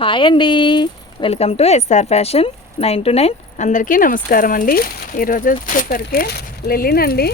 Hi అండి, welcome to SR fashion 9 to 9. అందరికీ నమస్కారం అండి. ఈరోజు వచ్చేసరికి లెలిన్ అండి.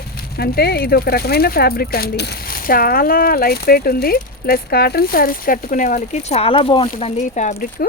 అంటే ఇది ఒక రకమైన ఫ్యాబ్రిక్ అండి. చాలా లైట్ వెయిట్ ఉంది, ప్లస్ కాటన్ శారీస్ కట్టుకునే వాళ్ళకి చాలా బాగుంటుందండి ఈ ఫ్యాబ్రిక్.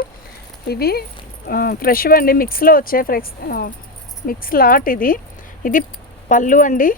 ఇవి ఫ్రెష్ అండి, మిక్స్లో వచ్చే మిక్స్ లాట్. ఇది పళ్ళు అండి.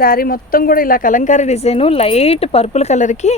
శారీ మొత్తం కూడా ఇలా కలంకారీ డిజైను, లైట్ పర్పుల్ కలర్కి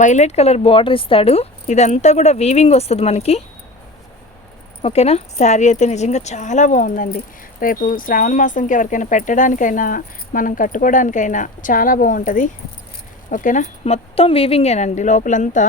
వైలెట్ కలర్ బార్డర్ ఇస్తాడు. ఇదంతా కూడా వీవింగ్ వస్తుంది మనకి. ఓకేనా, శారీ అయితే నిజంగా చాలా బాగుందండి. రేపు శ్రావణ మాసంకి ఎవరికైనా పెట్టడానికైనా మనం కట్టుకోవడానికైనా చాలా బాగుంటుంది. ఓకేనా, మొత్తం వీవింగేనండి. లోపలంతా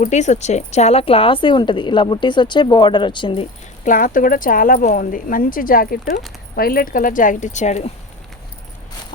బుటీస్ వచ్చాయి, చాలా క్లాసీ ఉంటుంది. ఇలా బుటీస్ వచ్చే బార్డర్ వచ్చింది. క్లాత్ కూడా చాలా బాగుంది. మంచి జాకెట్, వైలెట్ కలర్ జాకెట్ ఇచ్చాడు.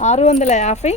650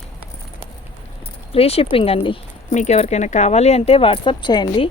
ఫ్రీ షిప్పింగ్ అండి. మీకు ఎవరికైనా కావాలి అంటే వాట్సాప్ చేయండి.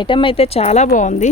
ఐటమ్ అయితే చాలా బాగుంది,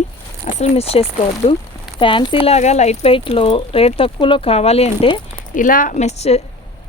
అసలు మిస్ చేసుకోవద్దు. ఫ్యాన్సీ లాగా లైట్ వెయిట్లో రేట్ తక్కువలో కావాలి అంటే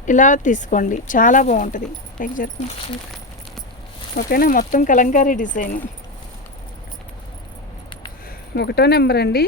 ఇలా తీసుకోండి, చాలా బాగుంటుంది. పైకి జరుపు. ఓకేనా, మొత్తం కలంకారీ డిజైన్. 1వ నెంబర్ అండి,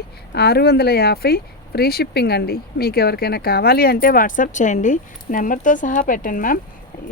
650 ఫ్రీ షిప్పింగ్ అండి. మీకు ఎవరికైనా కావాలి అంటే వాట్సాప్ చేయండి, నెంబర్తో సహా పెట్టండి మ్యామ్.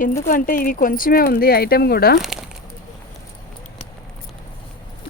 ఎందుకంటే ఇవి కొంచెమే ఉంది, ఐటెం కూడా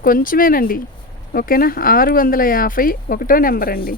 కొంచెమేనండి. ఓకేనా, 650 1వ నెంబర్ అండి,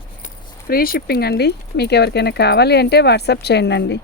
ఫ్రీ షిప్పింగ్ అండి. మీకు ఎవరికైనా కావాలి అంటే వాట్సాప్ చేయండి అండి.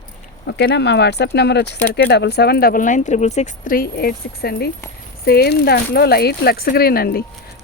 ఓకేనా, మా వాట్సాప్ నెంబర్ వచ్చేసరికి 7799666386 అండి. సేమ్ దాంట్లో లైట్ లక్స్ గ్రీన్ అండి.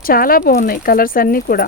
చాలా బాగున్నాయి కలర్స్ అన్నీ కూడా.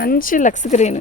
మంచి లక్స్ గ్రీన్,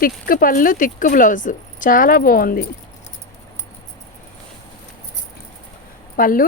థిక్ పళ్ళు, థిక్ బ్లౌజు, చాలా బాగుంది. పళ్ళు,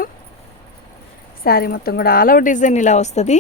శారీ మొత్తం కూడా ఆల్ అవుట్ డిజైన్ ఇలా వస్తుంది.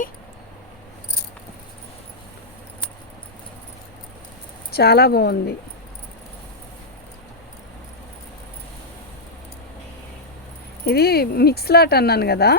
చాలా బాగుంది. ఇది మిక్స్ లాట్ అన్నాను కదా,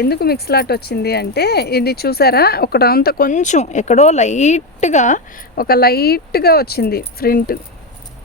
ఎందుకు మిక్స్ లాట్ వచ్చింది అంటే ఇది చూసారా, ఒకటంతా కొంచెం ఎక్కడో లైట్గా వచ్చింది ప్రింట్.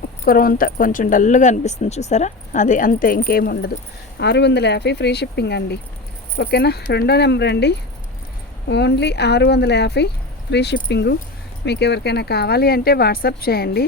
ఒక్కరంతా కొంచెం డల్గా అనిపిస్తుంది చూసారా, అదే అంతే, ఇంకేం ఉండదు. 650 ఫ్రీ షిప్పింగ్ అండి. ఓకేనా, 2వ నెంబర్ అండి, ఓన్లీ 650 ఫ్రీ షిప్పింగు. మీకు ఎవరికైనా కావాలి అంటే వాట్సాప్ చేయండి.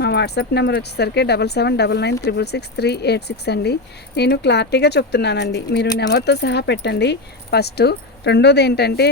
మా వాట్సాప్ నెంబర్ వచ్చేసరికి 7799666386 అండి. నేను క్లారిటీగా చెప్తున్నానండి, మీరు నెంబర్తో సహా పెట్టండి ఫస్ట్. రెండోది ఏంటంటే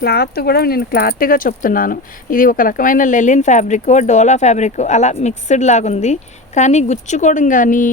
క్లాత్ కూడా నేను క్లారిటీగా చెప్తున్నాను. ఇది ఒక రకమైన లెలిన్ ఫ్యాబ్రిక్, డోలా ఫ్యాబ్రిక్ అలా మిక్స్డ్ లాగా ఉంది. కానీ గుచ్చుకోవడం కానీ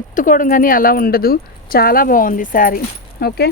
ఎత్తుకోవడం కానీ అలా ఉండదు. చాలా బాగుంది శారీ. ఓకే,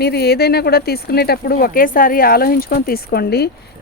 మీరు ఏదైనా కూడా తీసుకునేటప్పుడు ఒకేసారి ఆలోచించుకొని తీసుకోండి.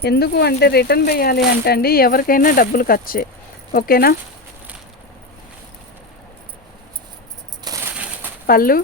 ఎందుకు అంటే రిటర్న్ వేయాలి అంటే అండి ఎవరికైనా డబ్బులు ఖర్చే. ఓకేనా, పళ్ళు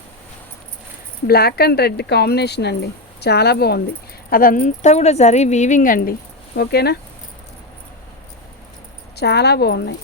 బ్లాక్ అండ్ రెడ్ కాంబినేషన్ అండి, చాలా బాగుంది. అదంతా కూడా జరీ వీవింగ్ అండి. ఓకేనా, చాలా బాగున్నాయి,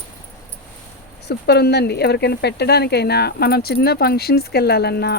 సూపర్ ఉందండి. ఎవరికైనా పెట్టడానికైనా, మనం చిన్న ఫంక్షన్స్కి వెళ్ళాలన్నా,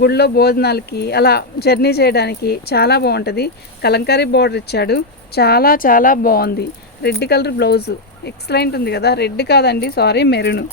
గుళ్ళో భోజనాలకి అలా జర్నీ చేయడానికి చాలా బాగుంటుంది. కలంకారీ బార్డర్ ఇచ్చాడు, చాలా చాలా బాగుంది. రెడ్ కలర్ బ్లౌజు ఎక్సలెంట్ ఉంది కదా, రెడ్ కాదండి సారీ, మెరూన్.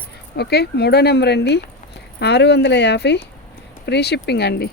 ఓకే, 3వ నెంబర్ అండి, 650 ఫ్రీ షిప్పింగ్ అండి.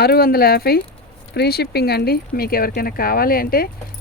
650 ఫ్రీ షిప్పింగ్ అండి. మీకు ఎవరికైనా కావాలి అంటే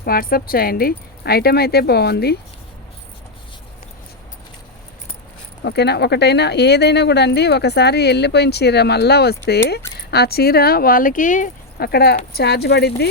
వాట్సాప్ చేయండి. ఐటెం అయితే బాగుంది. ఓకేనా, ఏదైనా కూడా అండి, ఒకసారి వెళ్ళిపోయిన చీర మళ్ళీ వస్తే ఆ చీర వాళ్ళకి అక్కడ ఛార్జ్ పడిద్ది,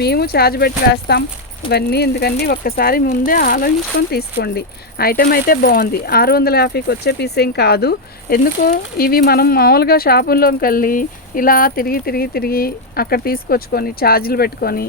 మేము ఛార్జ్ పెట్టి వేస్తాం. ఇవన్నీ ఎందుకండి, ఒక్కసారి ముందే ఆలోచించుకొని తీసుకోండి. ఐటెం అయితే బాగుంది. 650కి వచ్చే పీస్ ఏం కాదు. ఎందుకు, ఇవి మనం మామూలుగా షాపుల్లోకి వెళ్ళి ఇలా తిరిగి అక్కడ తీసుకొచ్చుకొని ఛార్జీలు పెట్టుకొని,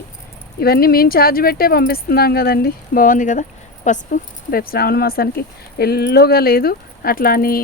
ఇవన్నీ మేము ఛార్జ్ పెట్టే పంపిస్తున్నాం కదండి. బాగుంది కదా, పసుపు. రేపు శ్రావణ మాసానికి ఎల్లోగా లేదు, అట్లా అని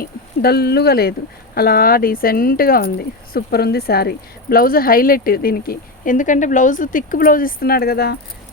డల్లుగా లేదు, అలా డీసెంట్గా ఉంది. సూపర్ ఉంది శారీ. బ్లౌజ్ హైలైట్ దీనికి, ఎందుకంటే బ్లౌజ్ థిక్ బ్లౌజ్ ఇస్తున్నాడు కదా,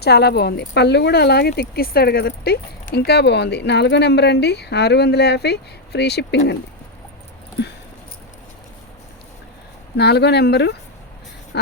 చాలా బాగుంది. పళ్ళు కూడా అలాగే థిక్ ఇస్తాడు కాబట్టి ఇంకా బాగుంది. 4వ నెంబర్ అండి, 650 ఫ్రీ షిప్పింగ్ అండి. 4వ నెంబరు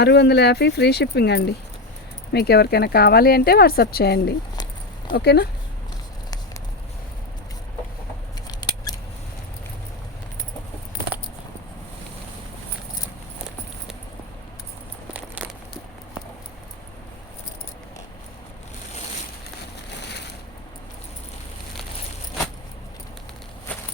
650 ఫ్రీ షిప్పింగ్ అండి. మీకు ఎవరికైనా కావాలి అంటే వాట్సాప్ చేయండి. ఓకేనా,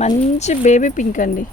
మంచి బేబీ పింక్ అండి,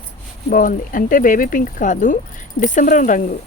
బాగుంది. అంటే బేబీ పింక్ కాదు, డిసెంబర్ రంగు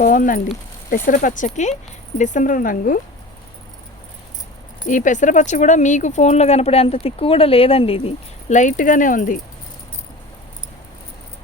బాగుందండి. పెసరపచ్చకి డిసెంబర్ రంగు. ఈ పెసరపచ్చ కూడా మీకు ఫోన్లో కనపడే అంత తిక్కు కూడా లేదండి, ఇది లైట్గానే ఉంది.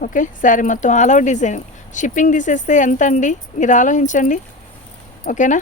ఓకే, శారీ మొత్తం ఆల్ ఓవర్ డిజైన్. షిప్పింగ్ తీసేస్తే ఎంత అండి మీరు ఆలోచించండి, ఓకేనా.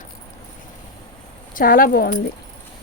చాలా బాగుంది.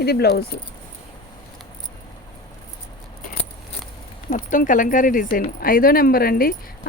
ఇది బ్లౌజు, మొత్తం కలంకారీ డిజైన్. 5వ నెంబర్ అండి,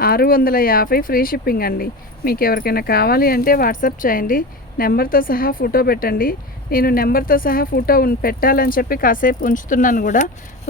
650 ఫ్రీ షిప్పింగ్ అండి. మీకు ఎవరికైనా కావాలి అంటే వాట్సాప్ చేయండి, నెంబర్తో సహా ఫోటో పెట్టండి. నేను నెంబర్తో సహా ఫోటో పెట్టాలని చెప్పి కాసేపు ఉంచుతున్నాను కూడా,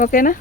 ఓకేనా.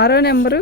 ఆరో నెంబరు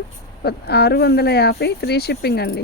650 ఫ్రీ షిప్పింగ్ అండి.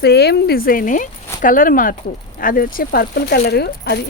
సేమ్ డిజైనే, కలర్ మార్పు. అది వచ్చి పర్పుల్ కలరు,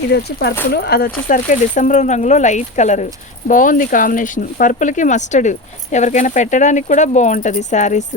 ఇది వచ్చి పర్పుల్, అది వచ్చేసరికి డిసెంబర్ రంగులో లైట్ కలరు. బాగుంది కాంబినేషన్, పర్పుల్కి మస్టర్డ్. ఎవరికైనా పెట్టడానికి కూడా బాగుంటుంది. శారీస్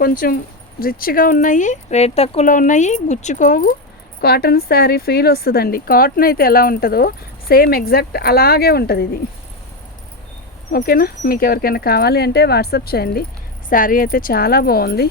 కొంచెం రిచ్గా ఉన్నాయి, రేట్ తక్కువలో ఉన్నాయి, గుచ్చుకోవు. కాటన్ శారీ ఫీల్ వస్తుందండి. కాటన్ అయితే ఎలా ఉంటుందో సేమ్ ఎగ్జాక్ట్ అలాగే ఉంటుంది ఇది, ఓకేనా. మీకు ఎవరికైనా కావాలి అంటే వాట్సాప్ చేయండి. శారీ అయితే చాలా బాగుంది.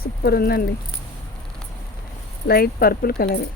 సూపర్ ఉందండి, లైట్ పర్పుల్ కలర్.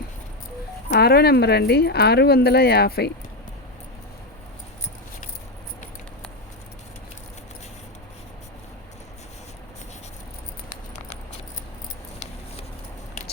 6వ నెంబర్ అండి, 650.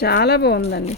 చాలా బాగుందండి.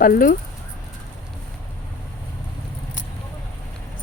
పళ్ళు,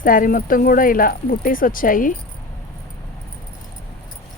శారీ మొత్తం కూడా ఇలా బుట్టీస్ వచ్చాయి.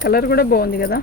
కలర్ కూడా బాగుంది కదా,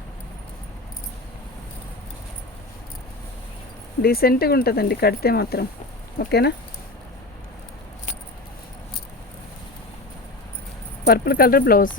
డీసెంట్గా ఉంటుందండి కడితే మాత్రం, ఓకేనా. Purple colour blouse.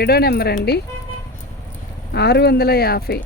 7వ నెంబర్ అండి, 650.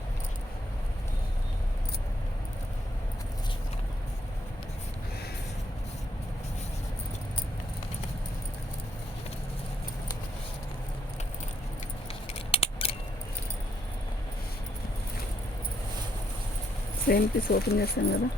సేమ్ పీస్ ఓపెన్ చేస్తాం కదా.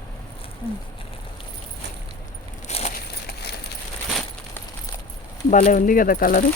భలే ఉంది కదా కలరు,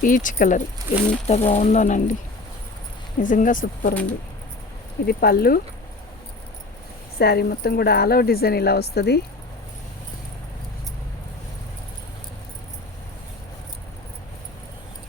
పీచ్ కలర్. ఎంత బాగుందోనండి, నిజంగా సూపర్ ఉంది. ఇది పళ్ళు. శారీ మొత్తం కూడా ఆల్ ఓవర్ డిజైన్ ఇలా వస్తుంది.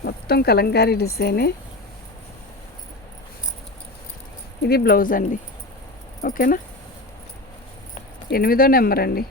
మొత్తం కలంకారీ డిజైనే. ఇది బ్లౌజ్ అండి, ఓకేనా. 8వ నెంబర్ అండి,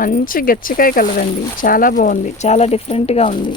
మంచి గచ్చకాయ కలర్ అండి, చాలా బాగుంది, చాలా డిఫరెంట్గా ఉంది.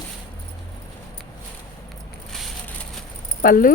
పళ్ళు,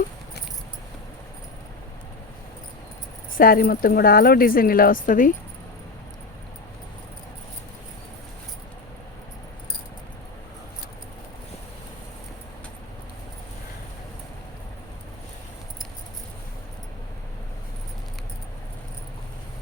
శారీ మొత్తం కూడా ఆల్ ఓవర్ డిజైన్ ఇలా వస్తుంది.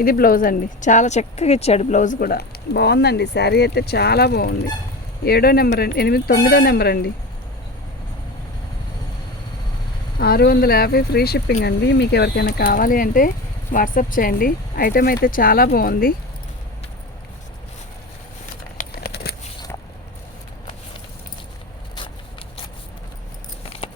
ఇది బ్లౌజ్ అండి, చాలా చక్కగా ఇచ్చాడు బ్లౌజ్ కూడా, బాగుందండి. శారీ అయితే చాలా బాగుంది. 7వ నెంబర్ అండి, 9వ నెంబర్ అండి, 650 ఫ్రీ షిప్పింగ్ అండి. మీకు ఎవరికైనా కావాలి అంటే వాట్సాప్ చేయండి. ఐటెం అయితే చాలా బాగుంది.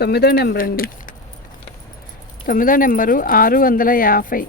తొమ్మిదో నెంబర్ అండి, 9వ నెంబరు 650.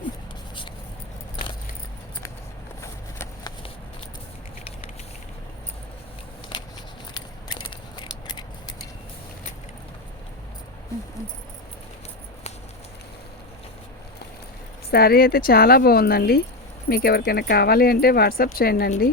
శారీ అయితే చాలా బాగుందండి. మీకు ఎవరికైనా కావాలి అంటే వాట్సాప్ చేయండి.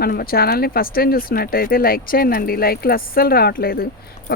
మన ఛానల్ని ఫస్ట్ టైం చూసినట్టయితే లైక్ చేయండి. లైక్లు అస్సలు రావట్లేదు.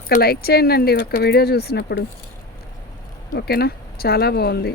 ఒక్క లైక్ చేయండి ఒక్క వీడియో చూసినప్పుడు. ఓకేనా, చాలా బాగుంది.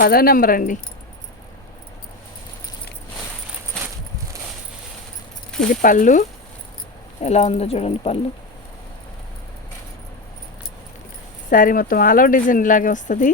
పదో నెంబర్ అండి. ఇది పళ్ళు ఎలా ఉందో చూడండి. పళ్ళు శారీ మొత్తం ఆల్ ఓవర్ డిజైన్ ఇలాగే వస్తుంది.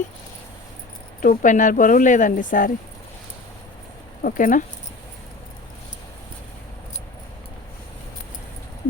2.5 బరువు లేదండి శారీ. ఓకేనా,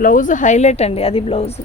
బ్లౌజ్ హైలైట్ అండి. అది బ్లౌజ్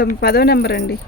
10వ నెంబర్ అండి.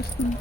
వస్తుంది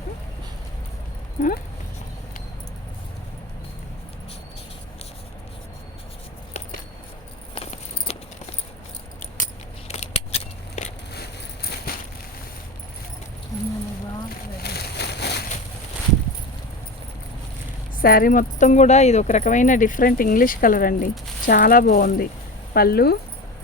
శారీ మొత్తం కూడా ఇది ఒక రకమైన డిఫరెంట్ ఇంగ్లీష్ కలర్ అండి. చాలా బాగుంది. పళ్ళు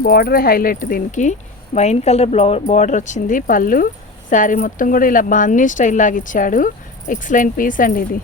బార్డర్ హైలైట్. దీనికి వైన్ కలర్ బార్డర్ వచ్చింది. పళ్ళు శారీ మొత్తం కూడా ఇలా బాందీ స్టైల్ లాగా ఇచ్చాడు. ఎక్సలెంట్ పీస్ అండి ఇది.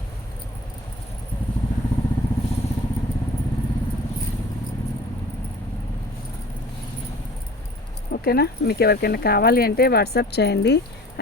ఓకేనా, మీకు ఎవరికైనా కావాలి అంటే వాట్సాప్ చేయండి.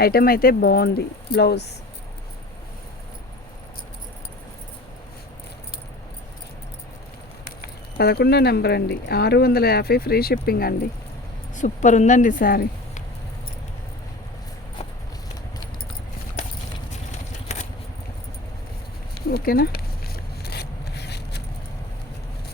ఐటెం అయితే బాగుంది. బ్లౌజ్ 11వ నెంబర్ అండి. 650 ఫ్రీ షిప్పింగ్ అండి. సూపర్ ఉందండి శారీ. ఓకేనా,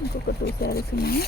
ఇంకొక 2 శారీస్ ఉన్నాయి.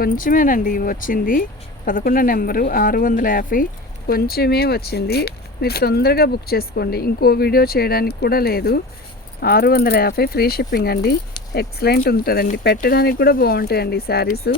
కొంచెమేనండి వచ్చింది. 11వ నెంబరు 650 కొంచెమే వచ్చింది. మీరు తొందరగా బుక్ చేసుకోండి. ఇంకో వీడియో చేయడానికి కూడా లేదు. 650 ఫ్రీ షిప్పింగ్ అండి. ఎక్సలెంట్ ఉంటుందండి. పెట్టడానికి కూడా బాగుంటాయండి శారీస్.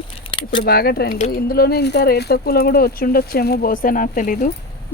ఇప్పుడు బాగా ట్రెండ్. ఇందులోనే ఇంకా రేట్ తక్కువలో కూడా వచ్చి ఉండొచ్చేమో, బహుశా నాకు తెలీదు.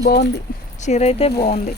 బాగుంది చీర అయితే బాగుంది.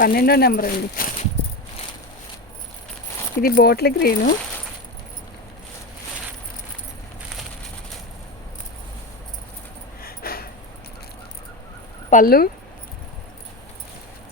పన్నెండో నెంబర్ అండి. ఇది బోట్ల గ్రీను. పళ్ళు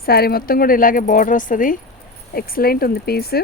శారీ మొత్తం కూడా ఇలాగే బార్డర్ వస్తుంది. ఎక్సలెంట్ ఉంది పీస్.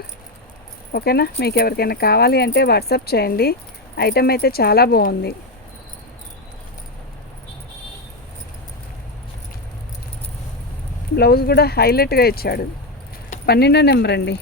ఓకేనా, మీకు ఎవరికైనా కావాలి అంటే వాట్సాప్ చేయండి. ఐటెం అయితే చాలా బాగుంది. బ్లౌజ్ కూడా హైలైట్గా ఇచ్చాడు. 12వ నెంబర్ అండి.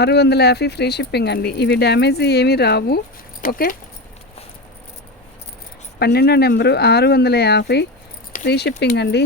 650 ఫ్రీ షిప్పింగ్ అండి. ఇవి డ్యామేజ్ ఏమీ రావు. ఓకే, 12వ నెంబరు 650 ఫ్రీ షిప్పింగ్ అండి.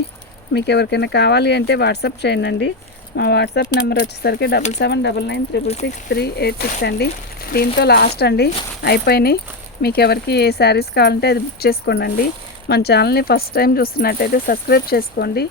మీకు ఎవరికైనా కావాలి అంటే వాట్సాప్ చేయండి. మా వాట్సాప్ నెంబర్ వచ్చేసరికి 7799666386 అండి. దీంతో లాస్ట్ అండి, అయిపోయినాయి. మీకు ఎవరికి ఏ శారీస్ కావాలంటే అది బుక్ చేసుకోండి. మన ఛానల్ని ఫస్ట్ టైం చూస్తున్నట్టయితే సబ్స్క్రైబ్ చేసుకోండి.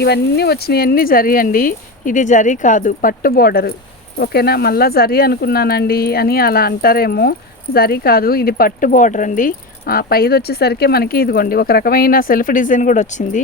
ఇవన్నీ వచ్చినాయన్నీ జరీ అండి. ఇది జరీ కాదు, పట్టు బోర్డరు. ఓకేనా, మళ్ళీ జరీ అనుకున్నానండి అని అలా అంటారేమో. జరీ కాదు, ఇది పట్టు బోర్డర్ అండి. ఆ పైది వచ్చేసరికి మనకి ఇదిగోండి ఒక రకమైన సెల్ఫ్ డిజైన్ కూడా వచ్చింది.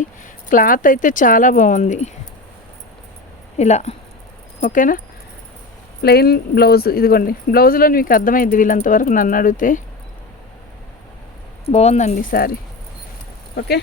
క్లాత్ అయితే చాలా బాగుంది ఇలా. ఓకేనా, ప్లెయిన్ బ్లౌజ్. ఇదిగోండి బ్లౌజ్లో మీకు అర్థమైంది వీళ్ళంతవరకు నన్ను అడిగితే. బాగుందండి శారీ. ఓకే,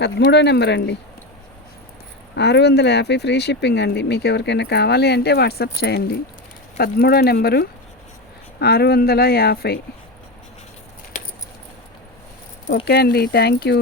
పదమూడో నెంబర్ అండి. 650 ఫ్రీ షిప్పింగ్ అండి. మీకు ఎవరికైనా కావాలి అంటే వాట్సాప్ చేయండి. 13వ నెంబరు 650. ఓకే అండి, థ్యాంక్ యూ.